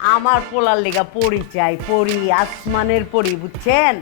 আমার পোলার লেগা পরি চাই, পরি, আসমানের পরি, বুঝছেন?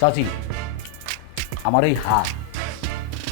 চাচি, আমার এই হাত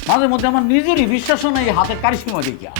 মাঝে মধ্যে আমার নিজেরই বিশ্বাস হয় না এই হাতের কারিশমা দেখিয়া।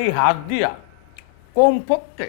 এই হাত দিয়া কমপক্ষে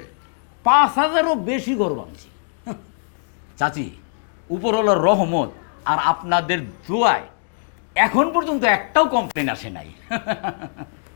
5,000-এরও বেশি গরু আনছি। চাচি, উপরওয়ালার রহমত আর আপনাদের দোয়ায় এখন পর্যন্ত একটাও কমপ্লেন আসে নাই।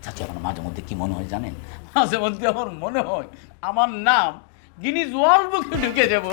চাচি, আমার মাঝে মধ্যে কি মনে হয় জানেন? মাঝে মধ্যে আমার মনে হয় আমার নাম গিনিজ ওয়ার্ল্ড বুকে ঢুকে যাব।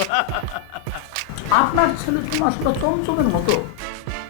আপনার ছেলে তো আসলে চমচমের মতো।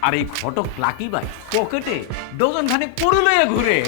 আর এই ঘটক লাকি ভাই পকেটে ডজন খানিক পড়ে লইয়া ঘুরে।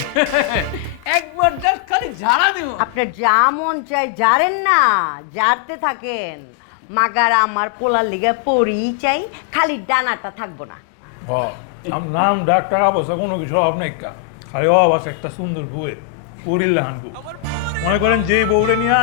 একবার জাস্ট খালি ঝাড়া দিব। আপনার যা মন চাই জারেন না, জারতে থাকেন। মাগার আমার পোলার লেগা পরি চাই, খালি ডানাটা থাকবো না। নাম ডাক টাকা পয়সা কোনো কিছু অভাব নেই, খালি অভাব আছে একটা সুন্দর বউয়ে পরিল্লাহান বউ। মনে করেন যে বউরে নিয়া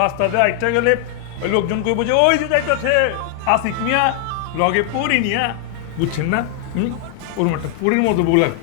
রাস্তাতে আইটা গেলে ওই লোকজন কইব যে ওই যে যাইতেছে আসিক মিয়া লগে পরি নিয়া, বুঝছেন না? ওরম একটা পরির মতো বউ লাগবে।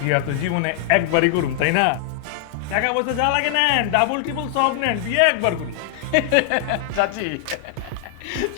বিয়া তো জীবনে একবারই করুন, তাই না? টাকা পয়সা যা লাগে নেন, ডাবল ট্রিপল সব নেন, বিয়ে একবার করি। চাচি,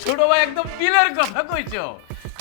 ছোট ভাই একদম বিলের কথা কইছো।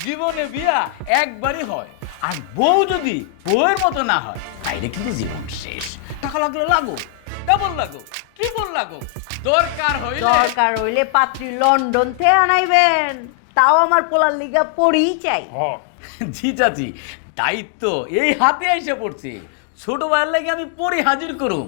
জীবনে বিয়া একবারই হয়, আর বউ যদি বউয়ের মতো না হয় তাইলে কিন্তু জীবন শেষ। টাকা লাগলে লাগো, ডাবল লাগো, ট্রিপল লাগো, দরকার হইলে পাত্রী লন্ডন থেকে আনাইবেন, তাও আমার পোলার লেগা পরি চাই। জি চাচি, দায়িত্ব এই হাতে এসে পড়ছে। ছোট ভাইয়ের লাগে আমি পরে হাজির করুম,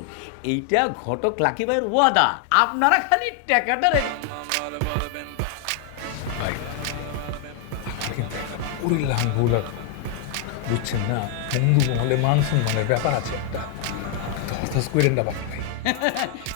এইটা ঘটক লাকি ভাইয়ের ওয়াদা। আপনারা খালি টাকাটা রেখে। ভাই, আমার কিন্তু একটা পরিল্লাহান বউ লাগবে, বুঝছেন না? বন্ধু মহলে মান সম্মানের ব্যাপার আছে একটা, তো হতাশ করেন না বাকি ভাই।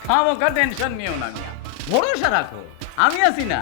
খামোকা টেনশন নিও না মিয়া, ভরসা রাখো, আমি আছি না।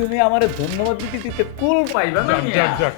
তুমি আমার ধন্যবাদ দিতে দিতে কুল পাইবা না যাক, মিয়া। যাক, যাক।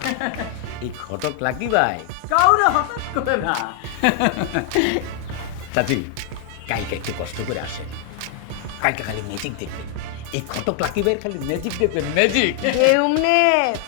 এই ঘটক লাকি ভাই কাউরে হঠাৎ করে না। চাচি, কালকে একটু কষ্ট করে আসেন, কালকে খালি ম্যাজিক দেখবেন। এই ঘটক লাকি ভাইয়ের খালি ম্যাজিক দেখবেন, ম্যাজিক। এমনে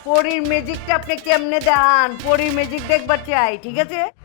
পরির ম্যাজিকটা আপনি কেমনে দেন? পরির ম্যাজিক দেখবার চাই, ঠিক আছে?